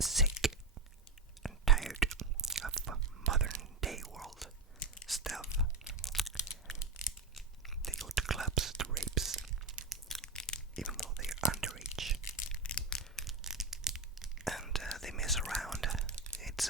sick and tired of modern day world stuff. They go to clubs, to rapes, even though they're underage. And they mess around. It's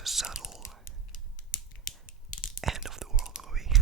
a subtle end of the world movie.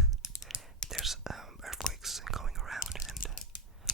There's earthquakes going around, and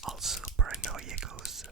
also paranoia goes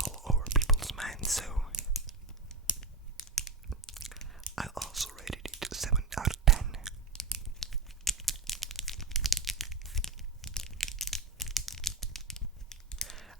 all over people's minds. So I also rated it 7 out of 10.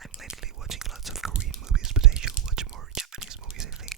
I'm lately watching lots of Korean movies, but I should watch more Japanese movies, I think.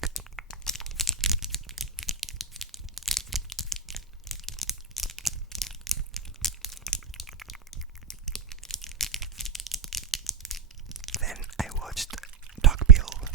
Then I watched Dogville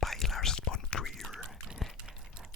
by Lars von Trier,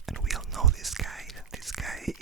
and we all know this guy. This guy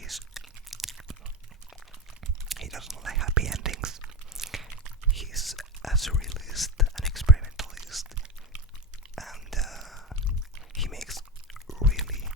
he doesn't like happy endings. He's a surrealist, an experimentalist, and he makes really,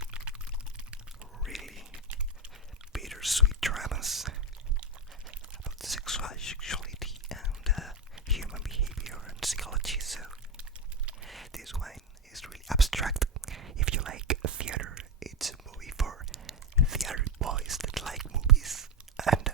really bittersweet dramas about sexuality and human behavior and psychology. So this one is really abstract. If you like theater, it's a movie for theater boys that like movies, and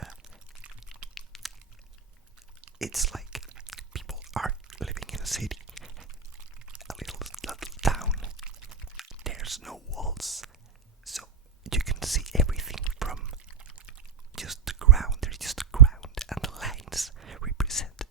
it's like people are living in a city, a little town. There's no walls, so you can see everything from just the ground. There's just the ground, and the lines represent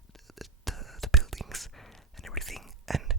the buildings and everything. And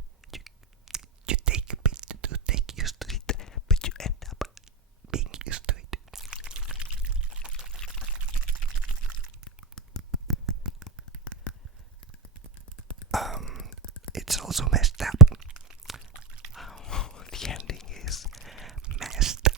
you take a bit to take used to it, but you end up being used to it. It's also messed up. The ending is messed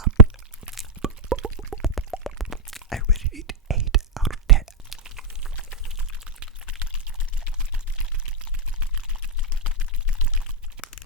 up. I rated it 8 out of 10.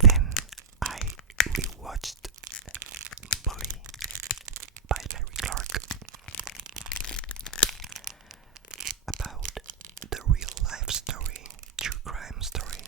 Then I rewatched Bully by Larry Clark, about the real life story, true crime story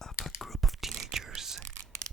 of a group of teenagers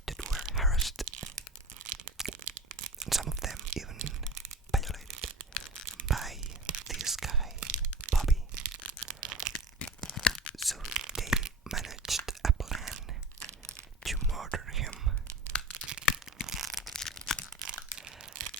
that were harassed, and some of them even violated by this guy, Bobby. So they managed a plan to murder him,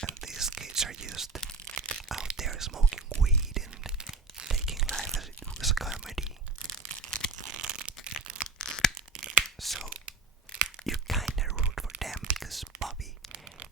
and these kids are just out there smoking weed and taking life as it was a comedy. So you kinda root for them because Bobby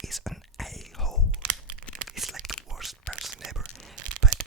is an a-hole. He's like the worst person ever. But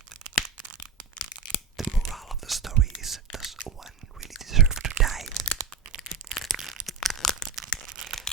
the moral of the story is, does one really deserve to die?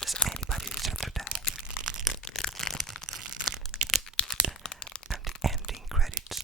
Does anybody deserve to die? And the ending credits.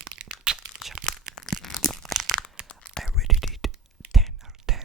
I rated it 10 out of 10.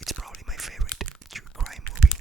It's probably my favorite true crime movie.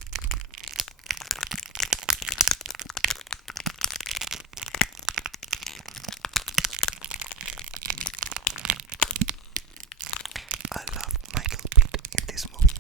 I love Michael Pitt in this movie.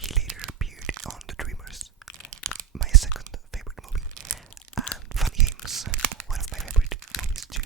He later appeared on The Dreamers, my second favorite movie, and Fun Games, one of my favorite movies too.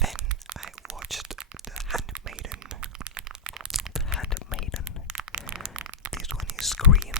Then I watched The Handmaiden. The Handmaiden. This one is Korean,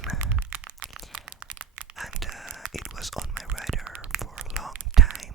and it was on my radar for a long time,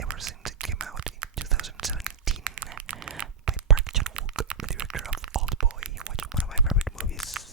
ever since it came out in 2017 by Park Chan-wook, the director of Oldboy, one of my favorite movies,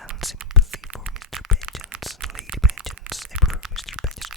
and Sympathy for Mr. Vengeance, Lady Vengeance, I prefer Mr. Vengeance,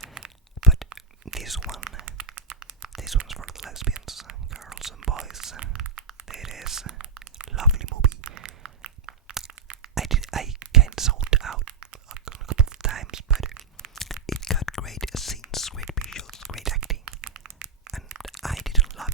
but this one's for the lesbians, girls and boys. It is a lovely movie. I kind of zoned out a couple of times, but it got great scenes, great visuals, great acting, and I didn't love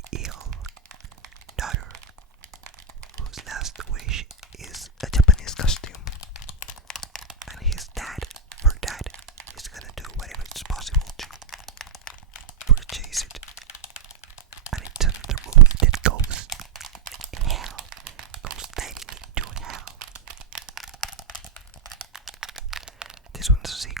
want to see